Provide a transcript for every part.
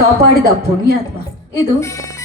ಕಾಪಾಡಿದ ಪುಣ್ಯಾತ್ಮ. ಇದು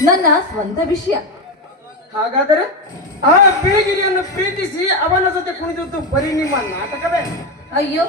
ನನ್ನ ಸ್ವಂತ ವಿಷಯ. ಹಾಗಾದರೆ ಆ ಬಿಳಿಗಿರಿಯನ್ನು ಪ್ರೀತಿಸಿ ಅವನ ಜೊತೆ ಕುಣಿದದ್ದು ಬರೀ ನಿಮ್ಮ ನಾಟಕವೇ? ಅಯ್ಯೋ,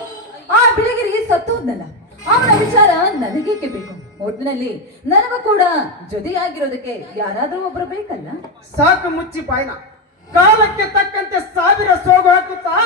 ಆ ಬಿಳಿಗಿರಿ ಸತ್ತೋದ್ನಲ್ಲ, ಅವನ ವಿಚಾರ ನನಗೇಕೆ ಬೇಕು? ಒಟ್ಟಿನಲ್ಲಿ ನನಗೂ ಕೂಡ ಜೊತೆಯಾಗಿರೋದಕ್ಕೆ ಯಾರಾದ್ರೂ ಒಬ್ರು ಬೇಕಲ್ಲ. ಸಾಕು ಮುಚ್ಚಿ ಬಾಯ್ನ. ಕಾಲಕ್ಕೆ ತಕ್ಕಂತೆ 1000 ಸೋಗು ಹಾಕುತ್ತಾ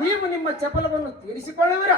ನೀವು ನಿಮ್ಮ ಚಪಲವನ್ನು ತೀರಿಸಿಕೊಳ್ಳುವಿರ.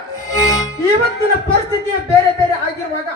ಇವತ್ತಿನ ಪರಿಸ್ಥಿತಿಯೇ ಬೇರೆ ಬೇರೆ ಆಗಿರುವಾಗ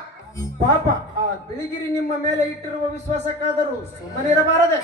ಪಾಪ ಆ ಬಿಳಿಗಿರಿ ನಿಮ್ಮ ಮೇಲೆ ಇಟ್ಟಿರುವ ವಿಶ್ವಾಸಕ್ಕಾದರೂ ಸುಮ್ಮನಿರಬಾರದೆ.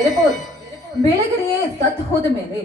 ಇರಬಹುದು. ಬೆಳಗಿರಿಯೇ ಸತ್ತು ಹೋದ ಮೇಲೆ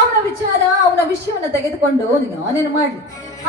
ಅವನ ವಿಚಾರ, ಅವನ ವಿಷಯವನ್ನ ತೆಗೆದುಕೊಂಡು ನಾನೇನು ಮಾಡ್ಲಿ?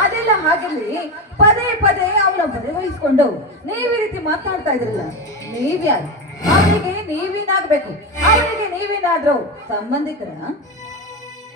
ಅದೆಲ್ಲ ಹಾಗಿರ್ಲಿ, ಪದೇ ಪದೇ ಅವನ ಬರೆವಹಿಸ್ಕೊಂಡು ನೀವು ಈ ರೀತಿ ಮಾತಾಡ್ತಾ ಇದ್ರಲ್ಲ, ನೀವ್ಯಾರು? ಅವನಿಗೆ ನೀವೇನಾಗ್ಬೇಕು? ಅವನಿಗೆ ನೀವೇನಾದ್ರೂ ಸಂಬಂಧಿಕರ?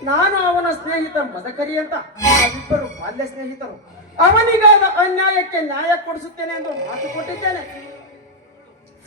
ನಾನು ಅವನ ಸ್ನೇಹಿತ ಮದಕರಿ ಅಂತ, ನಾವಿಬ್ಬರು ಬಾಲ್ಯ ಸ್ನೇಹಿತರು. ಅವನಿಗಾದ ಅನ್ಯಾಯಕ್ಕೆ ನ್ಯಾಯ ಕೊಡಿಸುತ್ತೇನೆ ಎಂದು ಮಾತು ಕೊಟ್ಟಿದ್ದೇನೆ.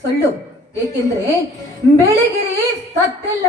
ಸುಳ್ಳು. ಏಕೆಂದ್ರೆ ಬೆಳಗಿರಿ ಸತ್ತಿಲ್ಲ,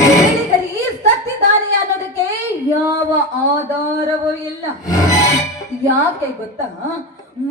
ಬೆಳಗಿರಿ ಸತ್ತಿದ್ದಾನೆ ಅನ್ನೋದಕ್ಕೆ ಯಾವ ಆಧಾರವೂ ಇಲ್ಲ. ಯಾಕೆ ಗೊತ್ತಾ?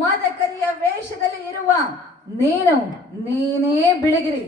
ಮದಕರಿಯ ವೇಷದಲ್ಲಿ ಇರುವ ನೀನೇ ಬೆಳಗಿರಿ.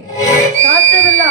ಸಾಧ್ಯವಿಲ್ಲ.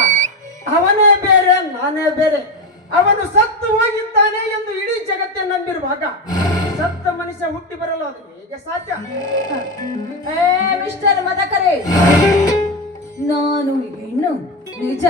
ಅವನೇ ಬೇರೆ, ನಾನೇ ಬೇರೆ. ಅವನು ಸತ್ತು ಹೋಗಿದ್ದಾನೆ ಎಂದು ಇಡೀ ಜಗತ್ತೇ ನಂಬಿರುವಾಗ ಸತ್ತ ಮನುಷ್ಯ ಹುಟ್ಟಿ ಬರಲು ಅದು ಹೇಗೆ ಸಾಧ್ಯ? ಮಿಸ್ಟರ್ ಮದಕರಿ, ನಾನು ಹೆಣ್ಣು ನಿಜ,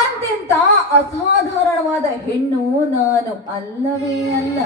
ಅಂತೆಂತ ಅಸಾಧಾರಣವಾದ ಹೆಣ್ಣು ನಾನು ಅಲ್ಲವೇ ಅಲ್ಲ.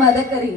ಮದಕರಿ,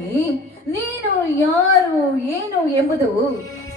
ನೀನು ಯಾರು ಏನು ಎಂಬುದು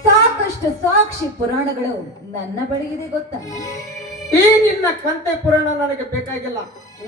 ಸಾಕಷ್ಟು ಸಾಕ್ಷಿ ಪುರಾಣಗಳು ನನ್ನ ಬಳಿ ಇದೆ, ಗೊತ್ತಾ? ಈ ನಿನ್ನ ಕಂತೆ ಪುರಾಣ ನನಗೆ ಬೇಕಾಗಿಲ್ಲ.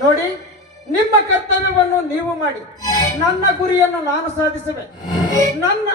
ನೋಡಿ, ನಿಮ್ಮ ಕರ್ತವ್ಯವನ್ನು ನೀವು ಮಾಡಿ, ನನ್ನ ಗುರಿಯನ್ನು ನಾನು ಸಾಧಿಸುವೆ. ನನ್ನ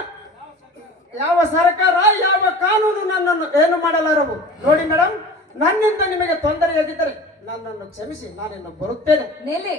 ಯಾವ ಸರ್ಕಾರ, ಯಾವ ಕಾನೂನು ನನ್ನನ್ನು ಏನು ಮಾಡಲಾರವು. ನೋಡಿ ಮೇಡಮ್, ನನ್ನಿಂದ ನಿಮಗೆ ತೊಂದರೆಯಾಗಿದ್ದರೆ ನನ್ನನ್ನು ಕ್ಷಮಿಸಿ, ನಾನಿನ್ನು ಬರುತ್ತೇನೆ. ನೆಲೆ,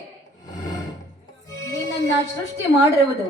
ನೀನನ್ನ ಸೃಷ್ಟಿ ಮಾಡಿರುವುದು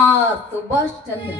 ಆ ಸುಭಾಷ್ ಚಂದ್ರ.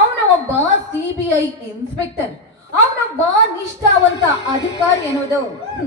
ಅವನ ಒಬ್ಬ CBI ಇನ್ಸ್ಪೆಕ್ಟರ್, ಅವನೊಬ್ಬ ನಿಷ್ಠಾವಂತ ಅಧಿಕಾರಿ ಎನ್ನುವುದು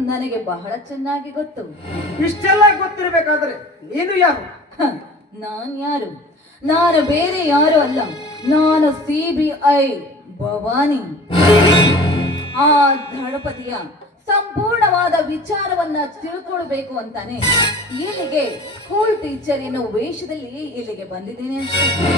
ನನಗೆ ಬಹಳ ಚೆನ್ನಾಗಿ ಗೊತ್ತು. ಇಷ್ಟೆಲ್ಲ ಗೊತ್ತಿರಬೇಕಾದ್ರೆ ನೀನು ಯಾರು? ನಾನ್ ಯಾರು? ನಾನು ಬೇರೆ ಯಾರು ಅಲ್ಲ, ನಾನು CBI ಭವಾನಿ. ಆ ದಳಪತಿಯ ಸಂಪೂರ್ಣವಾದ ವಿಚಾರವನ್ನ ತಿಳ್ಕೊಳ್ಬೇಕು ಅಂತಾನೆ ಇಲ್ಲಿಗೆ ಸ್ಕೂಲ್ ಟೀಚರ್ ಎನ್ನುವ ವೇಷದಲ್ಲಿ ಇಲ್ಲಿಗೆ ಬಂದಿದ್ದೇನೆ ಅಷ್ಟೇ.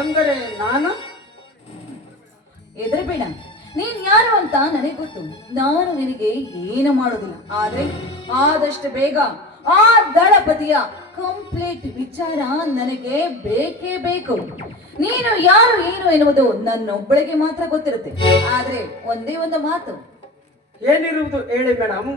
ಅಂದರೆ ನಾನು ಎದುರುಬೇಡ, ನೀನ್ ಯಾರು ಅಂತ ನನಗೆ ಗೊತ್ತು. ನಾನು ನಿನಗೆ ಏನು ಮಾಡೋದಿಲ್ಲ, ಆದ್ರೆ ಆದಷ್ಟು ಬೇಗ ಆ ದಳಪತಿಯ ಕಂಪ್ಲೀಟ್ ವಿಚಾರ ನನಗೆ ಬೇಕೇ ಬೇಕು. ನೀನು ಯಾರು ಏನು ಎನ್ನುವುದು ನನ್ನೊಬ್ಬಳಿಗೆ ಮಾತ್ರ ಗೊತ್ತಿರುತ್ತೆ. ಆದ್ರೆ ಒಂದೇ ಒಂದು ಮಾತು. ಏನಿರುವುದು ಹೇಳಿ ಮೇಡಮ್.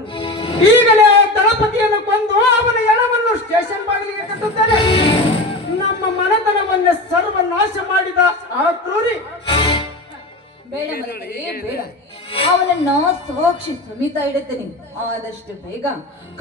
ಈಗಲೇ ದಳಪತಿಯನ್ನು ಕೊಂದು ಅವನ ಎಳವನ್ನು ಸ್ಟೇಷನ್ ಬಾಗಿಲಿಗೆ ಕಟ್ಟುತ್ತೇನೆ. ನಮ್ಮ ಮನೆತನವನ್ನೇ ಸರ್ವನಾಶ ಮಾಡಿದ ಆ ಕ್ರೂರಿ. ಬೇಡ ಮದಕರಿ, ಬೇಡ. ಅವನನ್ನ ಸಾಕ್ಷಿ ಸಮೇತ ಇಡುತ್ತೇನೆ. ಆದಷ್ಟು ಬೇಗ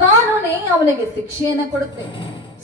ಕಾನೂನೇ ಅವನಿಗೆ ಶಿಕ್ಷೆಯನ್ನ ಕೊಡುತ್ತೆ.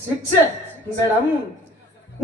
ಶಿಕ್ಷೆ? ಮೇಡಮ್,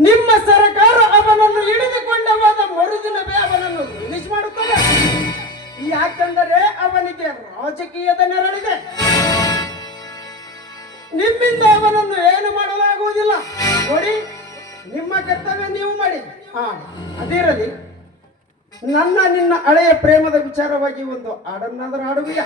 ನಿಮ್ಮ ಸರ್ಕಾರ ಅವನನ್ನು ಹಿಡಿದುಕೊಂಡು ಹೋದ ಮರುದಿನವೇ ಅವನನ್ನು ರಿಲೀಸ್ ಮಾಡುತ್ತದೆ. ಯಾಕೆಂದರೆ ಅವನಿಗೆ ರಾಜಕೀಯದ ನೆರಳಿದೆ. ನಿಮ್ಮಿಂದ ಅವನನ್ನು ಏನು ಮಾಡಲಾಗುವುದಿಲ್ಲ. ನೋಡಿ, ನಿಮ್ಮ ಕರ್ತವ್ಯ ನೀವು ಮಾಡಿ. ಅದಿರಲಿ, ನನ್ನ ನಿನ್ನ ಹಳೆಯ ಪ್ರೇಮದ ವಿಚಾರವಾಗಿ ಒಂದು ಹಾಡನ್ನಾದರೂ ಹಾಡುವಿಯಾ?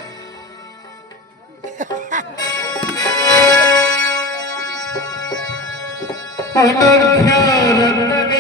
ಅನರ್ಘ್ಯ ರತ್ನವೇ